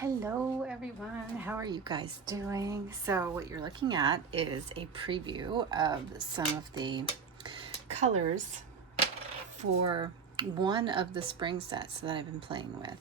Hello everyone, how are you guys doing? So what you're looking at is a preview of some of the colors for one of the spring sets that I've been playing with.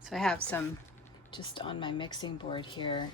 So I have some just on my mixing board here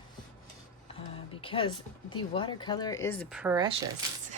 because the watercolor is precious.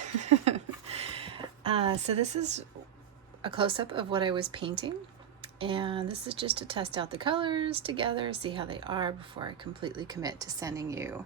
So this is a close-up of what I was painting. And this is just to test out the colors together, see how they are before I completely commit to sending you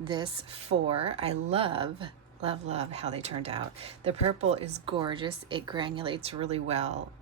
this for. I love how they turned out. The purple is gorgeous. It granulates really well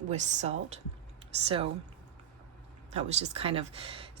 with salt. So that was just kind of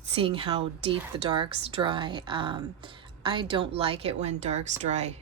seeing how deep the darks dry. I don't like it when darks dry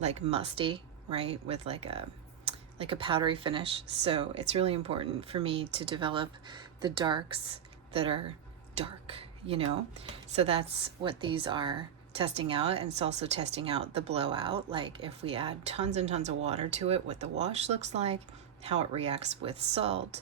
like musty, right? With like a powdery finish. So it's really important for me to develop the darks that are dark, you know? So that's what these are testing out. And it's also testing out the blowout, like if we add tons and tons of water to it, what the wash looks like, how it reacts with salt,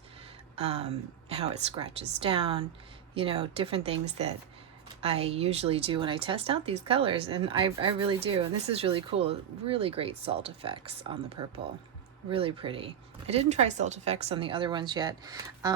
how it scratches down, you know, different things that I usually do when I test out these colors. And I really do. And this is really cool. Really great salt effects on the purple. Really pretty. I didn't try salt effects on the other ones yet.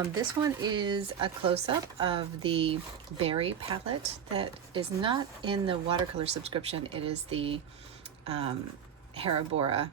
This one is a close-up of the berry palette that is not in the watercolor subscription. It is the Haribora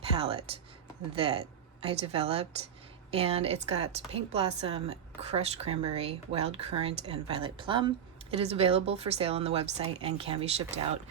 palette that I developed, and it's got pink blossom, crushed cranberry, wild currant, and violet plum. It is available for sale on the website and can be shipped out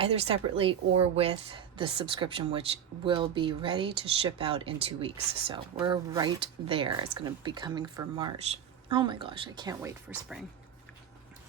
either separately or with the subscription, which will be ready to ship out in 2 weeks. So we're right there. It's going to be coming for March. Oh my gosh, I can't wait for spring.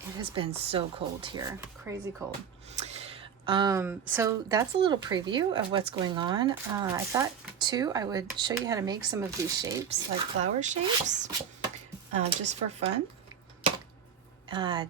It has been so cold here, crazy cold. So that's a little preview of what's going on. I thought too I would show you how to make some of these shapes, like flower shapes, just for fun.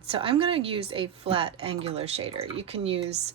So I'm going to use a flat angular shader. You can use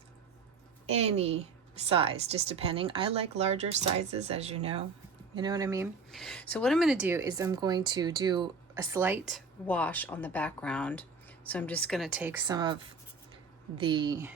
any size, just depending. I like larger sizes, as you know what I mean? So what I'm going to do is I'm going to do a slight wash on the background. So I'm just going to take some of the,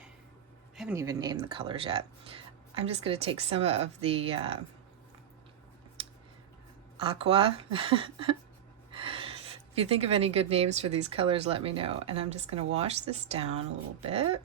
I haven't even named the colors yet. I'm just going to take some of the aqua. If you think of any good names for these colors, let me know. And I'm just going to wash this down a little bit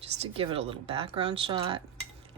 just to give it a little background shot.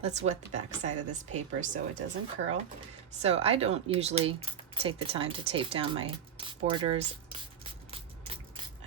Let's wet the back side of this paper so it doesn't curl. So I don't usually take the time to tape down my borders.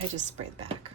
I just spray the back.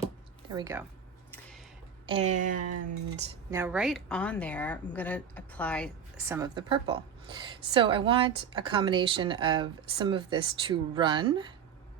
There we go. And now right on there, I'm going to apply some of the purple. So I want a combination of some of this to run,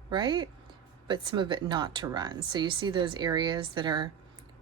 right? But some of it not to run. So you see those areas that are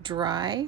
dry,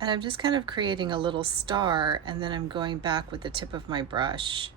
and I'm just kind of creating a little star, and then I'm going back with the tip of my brush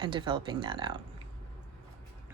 and developing that out.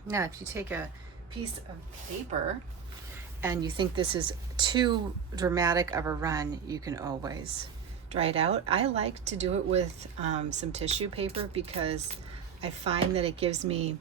Now, if you take a piece of paper and you think this is too dramatic of a run, you can always dry it out. I like to do it with some tissue paper because I find that it gives me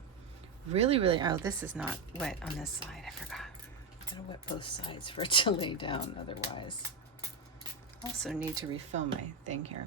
really, oh, this is not wet on this side. I forgot. I'm gonna wet both sides for it to lay down otherwise. Also need to refill my thing here.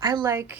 I like,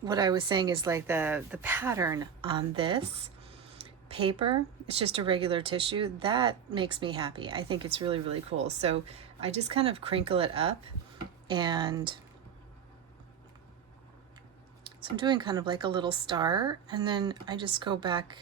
what I was saying is like the pattern on this paper, it's just a regular tissue. That makes me happy. I think it's really, really cool. So I just kind of crinkle it up, and so I'm doing kind of like a little star, and then I just go back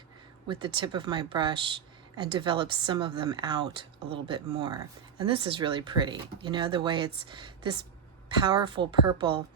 with the tip of my brush and develop some of them out a little bit more. And this is really pretty. You know, the way it's this powerful purple,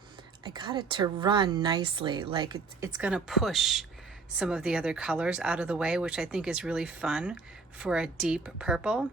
I got it to run nicely, like it's gonna push some of the other colors out of the way, which I think is really fun for a deep purple.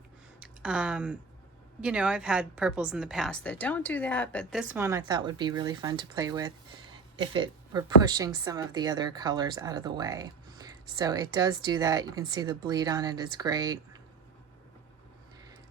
You know, I've had purples in the past that don't do that, but this one I thought would be really fun to play with if it were pushing some of the other colors out of the way. So it does do that. You can see the bleed on it is great.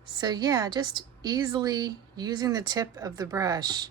So yeah, just easily using the tip of the brush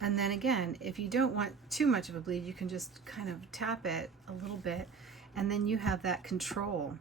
And then again, if you don't want too much of a bleed, you can just kind of tap it a little bit, and then you have that control.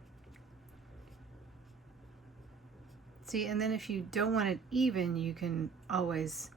See, and then if you don't want it even, you can always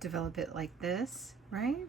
develop it like this, right?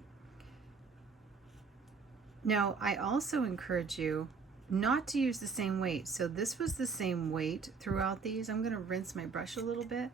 Now, I also encourage you not to use the same weight. So this was the same weight throughout these. I'm going to rinse my brush a little bit,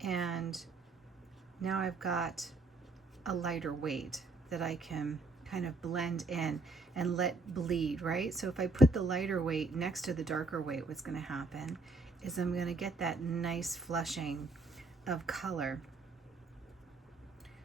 and now I've got a lighter weight that I can kind of blend in and let bleed, right? So if I put the lighter weight next to the darker weight, what's going to happen is I'm going to get that nice flushing of color.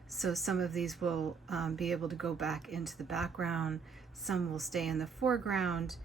So some of these will be able to go back into the background, some will stay in the foreground,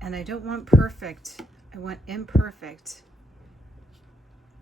and I don't want perfect, I want imperfect,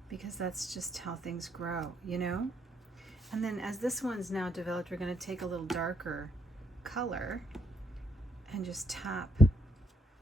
because that's just how things grow, you know? And then as this one's now developed, we're going to take a little darker color and just tap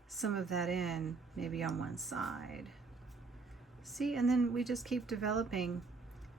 some of that in, maybe on one side. See, and then we just keep developing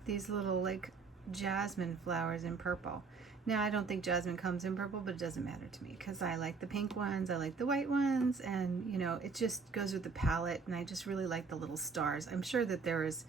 these little like jasmine flowers in purple. Now I don't think jasmine comes in purple, but it doesn't matter to me because I like the pink ones, I like the white ones, and you know, it just goes with the palette, and I just really like the little stars. I'm sure that there is,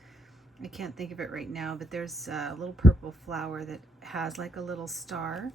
I can't think of it right now, but there's a little purple flower that has like a little star,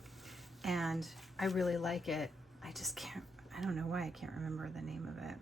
and I really like it. I just can't, I don't know why I can't remember the name of it.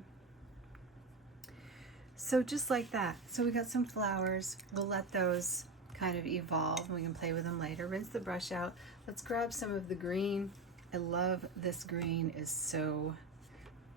So just like that. So we got some flowers. We'll let those kind of evolve and we can play with them later. Rinse the brush out. Let's grab some of the green. I love this green, is so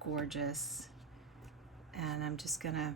gorgeous. And I'm just gonna,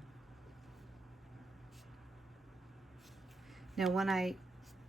now when I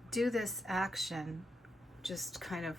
do this action, just kind of,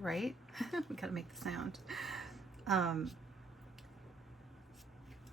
right? We gotta make the sound.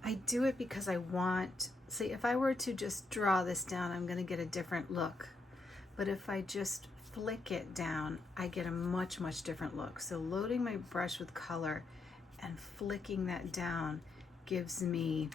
I do it because I want, see, if I were to just draw this down, I'm going to get a different look. But if I just flick it down, I get a much, much different look. So loading my brush with color and flicking that down gives me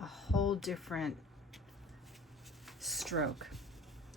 a whole different stroke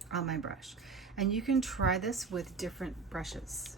on my brush. And you can try this with different brushes.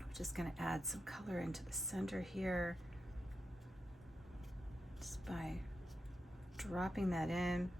I'm just going to add some color into the center here, just by dropping that in,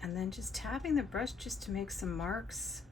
and then just tapping the brush just to make some marks.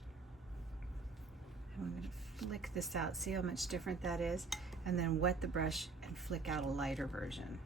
And I'm going to flick this out, see how much different that is, and then wet the brush and flick out a lighter version.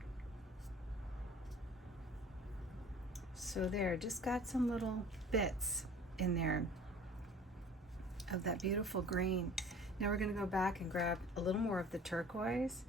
So there, just got some little bits in there of that beautiful green. Now we're going to go back and grab a little more of the turquoise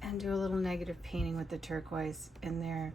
and do a little negative painting with the turquoise in there,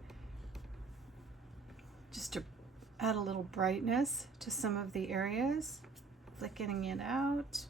just to add a little brightness to some of the areas, flicking it out,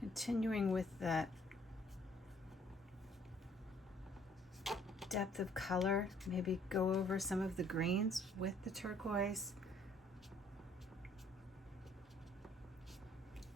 continuing with that depth of color, maybe go over some of the greens with the turquoise.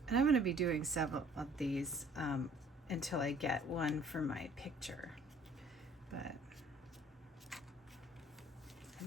And I'm going to be doing several of these until I get one for my picture. But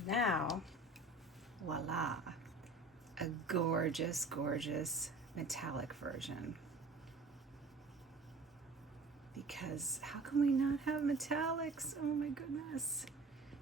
now, voila, a gorgeous, gorgeous metallic version. Because how can we not have metallics? Oh my goodness.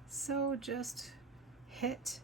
So just hit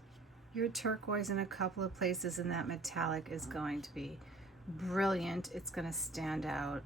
your turquoise in a couple of places and that metallic is going to be brilliant. It's going to stand out.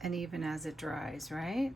And even as it dries, right?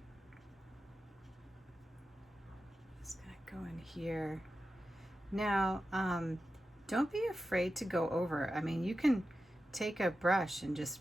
Just gonna go in here. Now, don't be afraid to go over. I mean, you can take a brush and just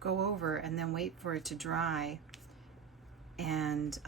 go over and then wait for it to dry. And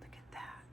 look at that.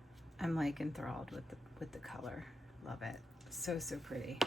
I'm like enthralled with the color. Love it. So, so pretty.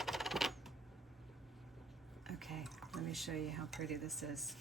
Okay, let me show you how pretty this is.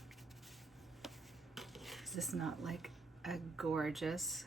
Is this not like a gorgeous?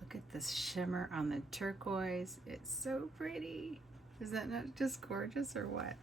Look at this shimmer on the turquoise. It's so pretty. Is that not just gorgeous or what?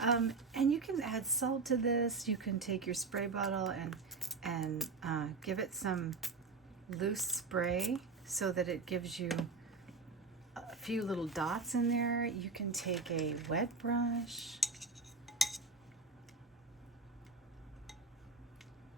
And you can add salt to this. You can take your spray bottle and give it some loose spray so that it gives you a few little dots in there. You can take a wet brush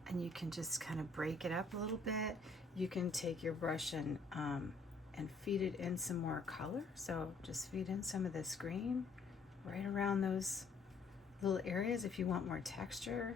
and you can just kind of break it up a little bit. You can take your brush and feed it in some more color. So just feed in some of this green right around those little areas if you want more texture.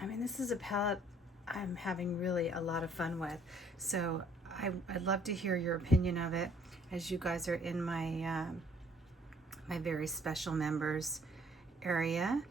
I mean, this is a palette I'm having really a lot of fun with. So I'd love to hear your opinion of it, as you guys are in my my very special members area.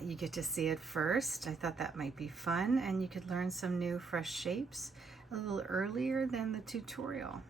You get to see it first. I thought that might be fun, and you could learn some new fresh shapes a little earlier than the tutorial.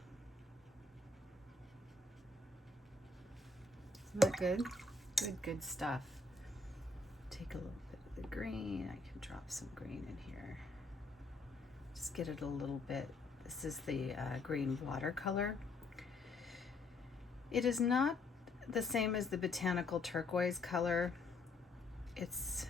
Isn't that good? Good stuff. Take a little bit of the green. I can drop some green in here. Just get it a little bit. This is the green watercolor. It is not the same as the botanical turquoise color. It's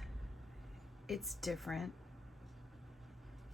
different.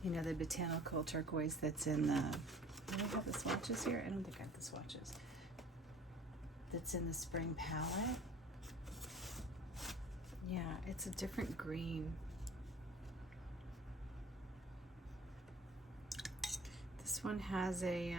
You know, the botanical turquoise that's in the, do I have the swatches here? I don't think I have the swatches. That's in the spring palette. Yeah, it's a different green. This one has a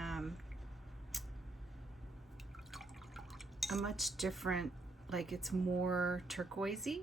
much different, like it's more turquoisey.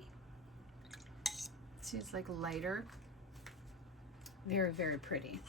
It's like lighter. Very pretty.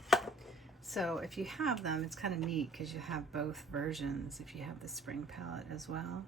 So if you have them, it's kind of neat because you have both versions if you have the spring palette as well.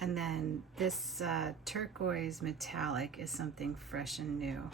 And then this turquoise metallic is something fresh and new.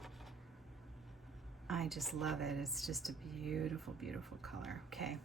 I just love it. It's just a beautiful color. Okay,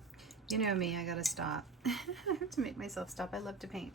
you know me, I gotta stop. I have to make myself stop. I love to paint.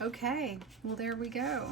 Okay, well there we go.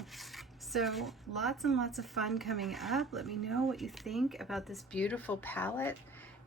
So lots and lots of fun coming up. Let me know what you think about this beautiful palette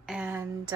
and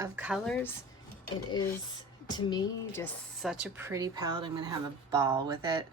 of colors. It is, to me, just such a pretty palette. I'm gonna have a ball with it.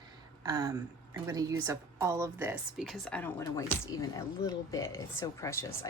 I'm gonna use up all of this because I don't want to waste even a little bit. It's so precious.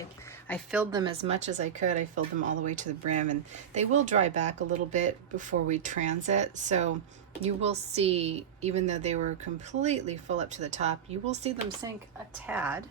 I filled them as much as I could. I filled them all the way to the brim, and they will dry back a little bit before we transit. So you will see, even though they were completely full up to the top, you will see them sink a tad.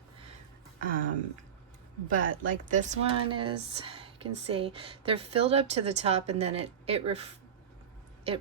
But like this one is, you can see they're filled up to the top, and then it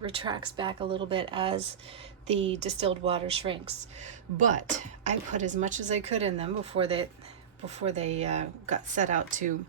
retracts back a little bit as the distilled water shrinks. But I put as much as I could in them before they got set out to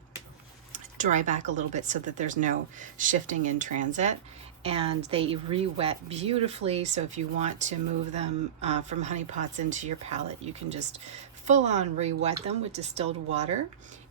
dry back a little bit, so that there's no shifting in transit. And they re-wet beautifully, so if you want to move them from honey pots into your palette, you can just full on re-wet them with distilled water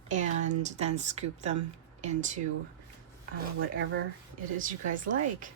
and then scoop them into whatever it is you guys like.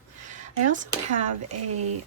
I also have a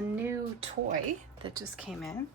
new toy that just came in,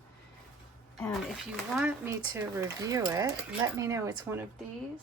and if you want me to review it, let me know. It's one of these.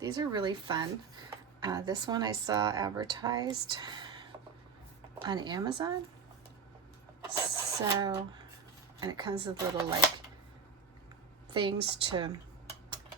These are really fun. This one I saw advertised on Amazon. So, and it comes with little like things to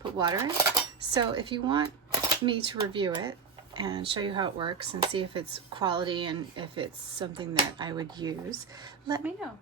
put water in. So if you want me to review it and show you how it works and see if it's quality and if it's something that I would use, let me know.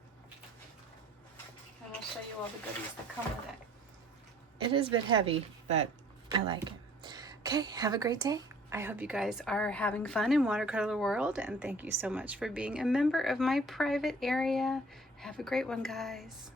And I'll show you all the goodies that come with it. It is a bit heavy, but I like it. Okay, have a great day. I hope you guys are having fun in Watercolor World, and thank you so much for being a member of my private area. Have a great one, guys.